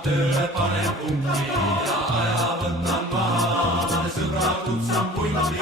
Tööle panen punkti ja aja võtan maha, sõbra kutsan punti,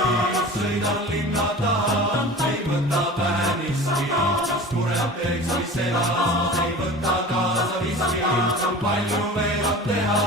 sõidan linna taha, ei võta pähe niski, kas muret teeks või seda, ei võta kaasa viski, on palju veel on teha,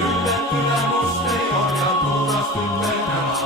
üldet ülemust ei orja, puurast ütlen ära,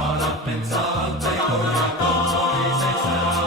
annab metsa alt ei korja, kontoriseks ära,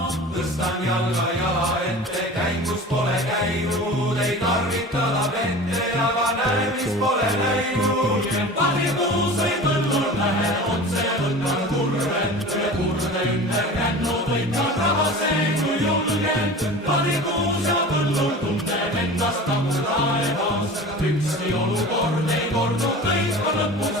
tõstan jalga jala ette, käin kus pole käinud, ei tarvitada vette, aga näe, mis pole näinud. Parikuus või põllul lähe, otse võtan kurvet, üle kurde ümber kännud, võitab rahaseen kui julged. Parikuus ja põllul tunneb endast nagu taevas, ükski olukord ei kordu, kõik on lõpuks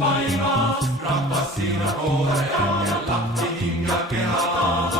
paigas. Rahvas siin on hoore, lahti hing ja keha,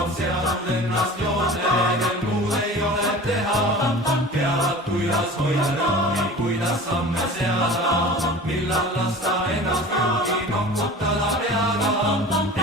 on seadnud ennast joone, muud ei ole teha. Peavad kuidas hoida rõõmi, kuidas samme seada, millal lasta ennast rõõmi nokutada peaga.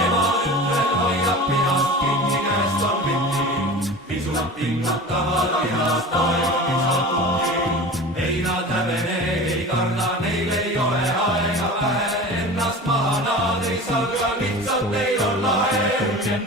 Ema ütleb, hoiab pihast kinni, käest on piti, pisut pingutavad pihast aega tundi. Ei nad häbene, ei karda, neil ei ole aega vähe, ennast maha nad ei saa, küll lihtsalt neil on lahe.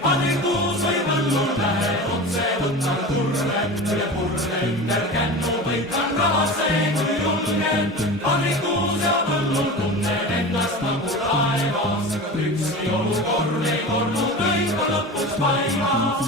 Parikuus või põllul lähe, otse võtan kurvet, üle kurde ümber kännu, võitan rahaseen kui julged. Parikuus ja põllul tunneb endast nagu taevas, ükski olukord ei kordu, kõik on lõpuks paigas.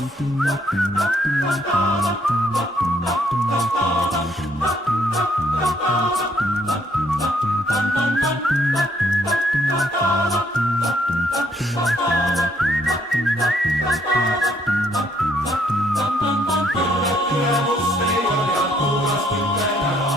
Ülemust ei orja, puurast ütlen ära,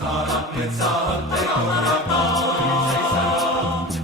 taadab metsa alt ei korja, kontoriseks ära.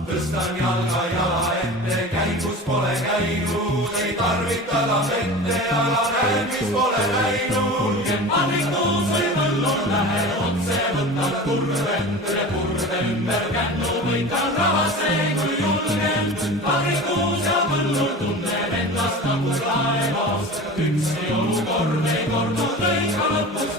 Tõstan jalga jala ette, käin kus pole käinud, ei tarvitada vette, aga näen, mis pole näinud. Parikuus või põllul lähe, otse võtan kurvet, üle kurde ümber kännu, võitan rahaseen kui julged. Parikuus ja põllul tunneb endast nagu taevas, ükski olukord ei kordu, kõik on lõpuks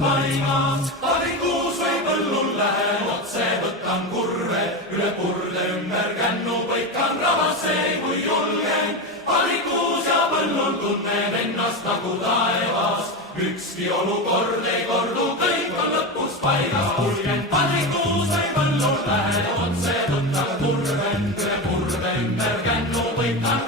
paigas. Parikuus või põllul lähe, otse võtan kurvet, üle kurde ümber kännu, võitan rahaseen kui julged. Parikuus ja põllul tunneb ennast nagu taevas, ükski olukord ei kordu, kõik on lõpuks paigas. Kulgen parikuus või põllul lähe, otse võtan kurvet, üle kurde ümber kännu, võitan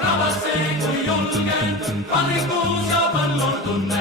rahaseen kui julged. Parikuus ja põllul tunneb